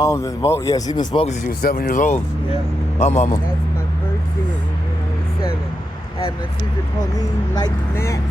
Mom's been smoking. Yeah, she's been smoking since she was 7 years old. Yeah. My mama. That's my first cigarette when I was 7. I had my sister Pauline light match,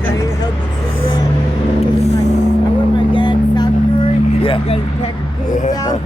and I didn't help the cigarette. I went my dad's sock drawer, Yeah. got his pack of pills out,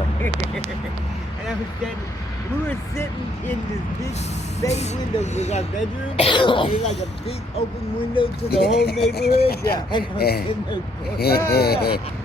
and I was standing. We were sitting in this big bay window was our bedroom. It's like a big open window to the whole neighborhood. Yeah. And I was sitting there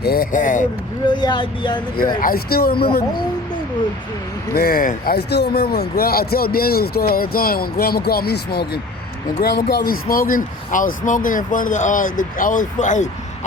going, it was really high beyond the curtain. I still remember. The whole neighborhood singing. Man, I still remember when I tell Daniel the story all the time when Grandma caught me smoking. When Grandma caught me smoking, I was smoking in front of I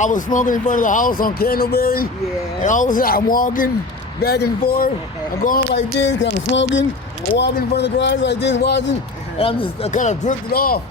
was smoking in front of the house on Candleberry. Yeah. And all of a sudden I'm walking back and forth. I'm going like this, I'm smoking. I'm walking in front of the garage like this, watching, and I kind of drifted off.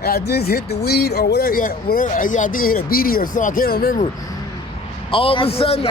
And I just hit the weed or whatever. Yeah, I think I hit a beady or something. I can't remember. All of a sudden,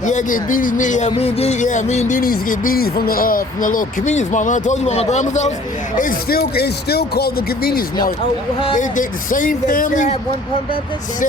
get beaties. Me and Dee used to get beaties from the little convenience mart. I told you about my grandma's house. It's still called the convenience mart. They the same family. Have one pump at this?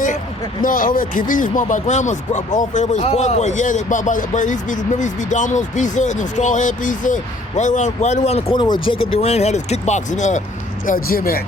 No, over at convenience mart by grandma's off Everybody's Parkway. Yeah, it used to be Domino's Pizza and then Straw Hat Pizza right around the corner where Jacob Duran had his kickboxing gym at.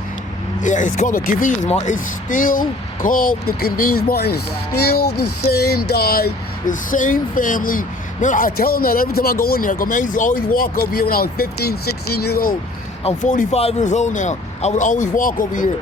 Yeah, it's called the convenience mart. It's still called the convenience mart. It's still the same guy, the same family. Man, I tell him that every time I go in there. I go, man, I used to always walk over here when I was 15, 16 years old. I'm 45 years old now. I would always walk over here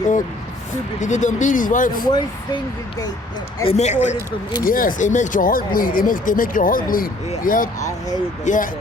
to get them beaties, right? The worst things that they exported from India. Yes, it makes your heart bleed. They make your heart bleed. Yep. I hated that. Yeah.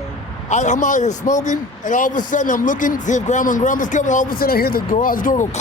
I'm out here smoking, and all of a sudden I'm looking to see if Grandma and Grandpa's coming. All of a sudden I hear the garage door go.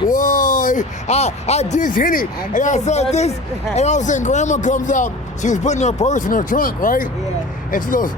Whoa! I just hit it, and I saw this, and all of a sudden Grandma comes out. She was putting her purse in her trunk, right? Yeah. And she goes,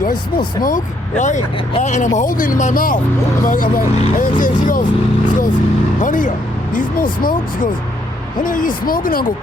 "Do I smell smoke?" Right? And I'm holding it in my mouth. I'm like, and then she goes, "Honey, do you smell smoke?" She goes, "Honey, are you smoking?" I go.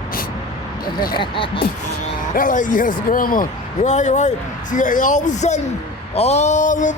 I'm like, yes, Grandma. Right. See, all of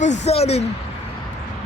a sudden,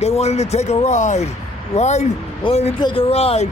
they wanted to take a ride. Right? Wanted to take a ride.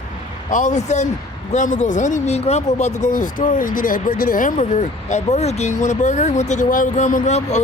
All of a sudden, Grandma goes, honey, me and Grandpa are about to go to the store and get a hamburger at Burger King. You want a burger? You want to take a ride with Grandma and Grandpa?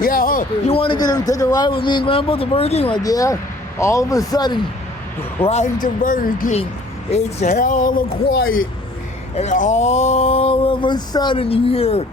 Yeah, you want to take a ride with me and Grandpa to Burger King? Like, yeah. All of a sudden, riding to Burger King, it's hella quiet. And all of a sudden you hear,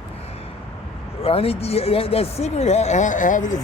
honey, that cigarette habit it's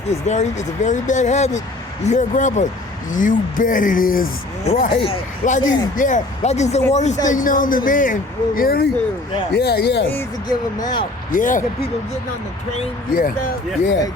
a very bad habit. You hear Grandpa, you bet it is, right? Like it's the worst thing known to man. You hear me? Yeah. They used to give them out. Yeah. The people getting on the trains and stuff. Yeah.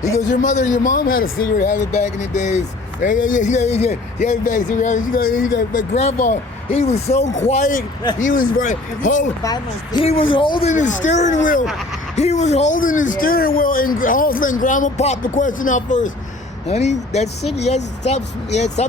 He goes, your mom had a cigarette habit back in the days. Yeah, back cigarette. But Grandpa, he was so quiet. He was holding the steering wheel. He was holding the steering wheel, and all of a sudden, Grandma popped the question out first. Honey, that cigarette, stop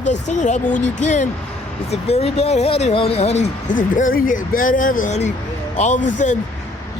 that cigarette habit when you can. It's a very bad habit, honey. It's a very bad habit, honey. All of a sudden,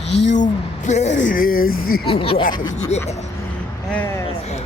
you bet it is. Right? Yeah.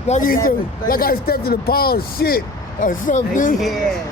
Like I stepped in a pile of shit or something. Yeah.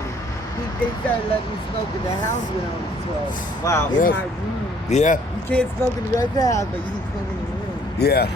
They started letting me smoke in the house when I was 12. Wow. In my room. Yeah. You can't smoke in the rest of the house, but you can smoke in the room. Yeah.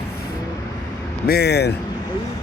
Man.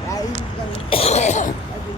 I said,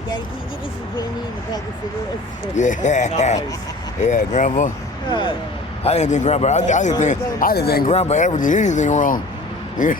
Daddy, can you give me some candy and a pack of cigarettes? Yeah. Nice. Yeah, Grandpa. Yeah. I didn't think Grandpa. I didn't think Grandpa ever did anything wrong. You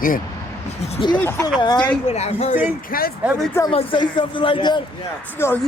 should have heard what I heard. Every time I say something like that, she goes,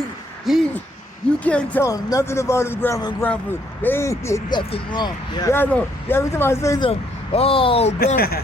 you can't tell him nothing about his grandma and grandpa. They ain't did nothing wrong. Yeah, I go, every time I say something,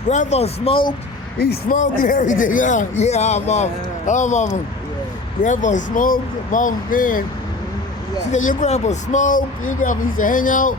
Grandpa smoked. He smoked and everything. Mama. Grandpa smoked. Mama, man. She said, your grandpa smoked. Your grandpa used to hang out.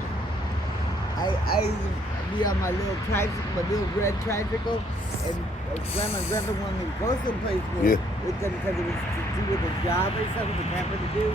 I used to be on my little tricycle, my little red tricycle, and Grandma wanted me to go someplace with them because it was to do with a job or something for Grandpa to do,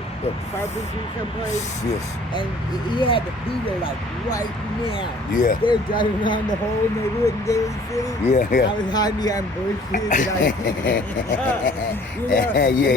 carpentry someplace. Yes. And he had to be there like right now. Yeah. They were driving around the whole neighborhood in Daly City. Yeah. I was hiding behind bushes.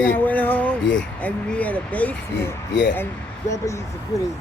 I went home and we had a basement. And Grandpa used to put his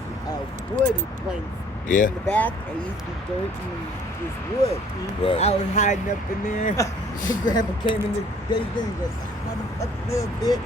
wood planks in the back, and he used to be dirt and this wood. Right. I was hiding up in there. And Grandpa came in the basement and goes, motherfucking little bitch.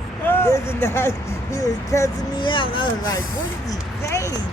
This and that. He was cussing me out. I was like, what is he saying?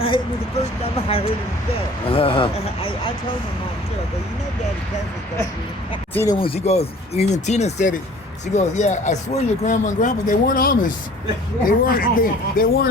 It was the first time I heard him say it. I told my mom, too, I go, you know Daddy cusses something. Tina, when she goes, even Tina said it. She goes, yeah, I swear your grandma and grandpa, they weren't Amish. They weren't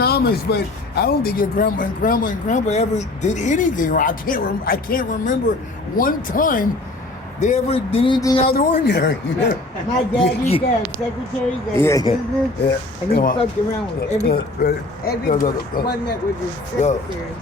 Amish, but I don't think your grandma and grandpa ever did anything wrong. I can't remember one time they ever did anything out of the ordinary. My dad used to have secretaries at his business, and he fucked around with every one that was his secretary.